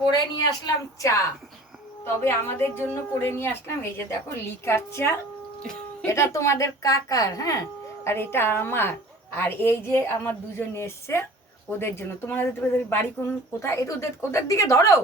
করে নিয়ে আসলাম চা, তবে আমাদের জন্য করে নিয়ে আসলাম এই যে দেখো লিকার চা। এটা তোমাদের কাকার, হ্যাঁ, আর এটা আমার। আর এই যে আমার দুজন এসছে ওদের জন্য। তোমাদের বাড়ি কোথায়? এটা ওদের ওদের দিকে ধরো।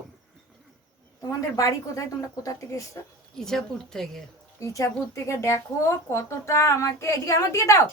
তোমাদের বাড়ি কোথায়? তোমরা কোথা থেকে এসছো? ইছাপুর থেকে। ইছাপুর থেকে। দেখো কতটা আমাকে, এদিকে আমার দিকে দাও।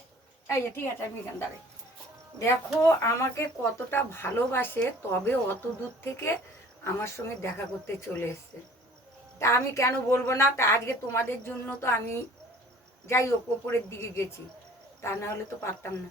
এই যে ঠিক আছে, আমি এখানে দাঁড়াই। দেখো আমাকে কতটা ভালোবাসে, তবে অত দূর থেকে আমার সঙ্গে দেখা করতে চলে এসছে। তা আমি কেন বলবো না? তা আজকে তোমাদের জন্য তো আমি যাই হোক ওপরের দিকে গেছি, তা না হলে তো পারতাম না।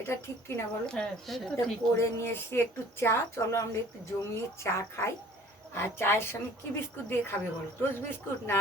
এটা ঠিক কিনা বলো? সেটা করে নিয়ে এসছি একটু চা। চলো আমরা একটু জমিয়ে চা খাই। আর চায়ের সঙ্গে কি বিস্কুট দিয়ে খাবে বলো? টোস্ট বিস্কুট না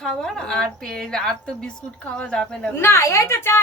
খাবার আর তো বিস্কুট খাওয়া যাবে না। না এইটা চা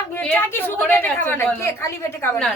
কি শুধু পেটে খাবে না, খালি পেটে খাবে না?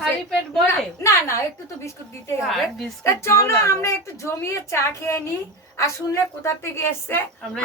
খালি পেট বলে না না, একটু তো বিস্কুট দিতেই হবে। চলো আমরা একটু জমিয়ে চা খেয়ে নিই। আর শুনলে কোথা থেকে এসছে,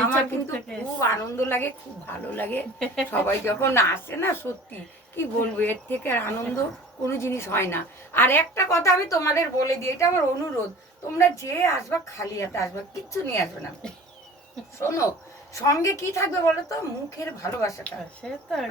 আমার কিন্তু খুব আনন্দ লাগে, খুব ভালো লাগে সবাই যখন আসে না। সত্যি কি বলবো, এর থেকে আর আনন্দ কোনো জিনিস হয় না। আর একটা কথা আমি তোমাদের বলে দিই, এটা আমার অনুরোধ, তোমরা যে আসবা খালি হাতে আসবা, কিচ্ছু নিয়ে আসবে না। শোনো, সঙ্গে কি থাকবে বলো তো? মুখের ভালোবাসাটা,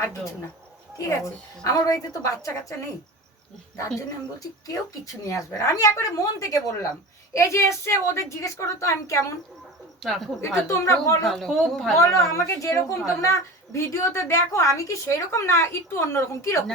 আর কিছু না। ঠিক আছে? আমার বাড়িতে তো বাচ্চা কাচ্চা নেই, তার জন্য আমি বলছি কেউ কিছু নিয়ে আসবে না। আমি একবারে মন থেকে বললাম। এই যে এসছে ওদের জিজ্ঞেস করো তো আমি কেমন, একটু তোমরা বলো আমাকে। যেরকম তোমরা ভিডিওতে দেখো আমি কি সেই রকম না একটু অন্যরকম? কিরকম?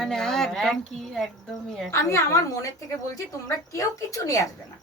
আমি আমার মনের থেকে বলছি, তোমরা কেউ কিছু নিয়ে আসবে না,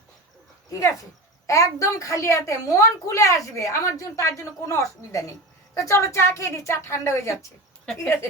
ঠিক আছে? একদম খালি হাতে মন খুলে আসবে আমার জন্য, তার জন্য কোনো অসুবিধা নেই। তো চলো চা খেয়ে দিই, চা ঠান্ডা হয়ে যাচ্ছে, ঠিক আছে?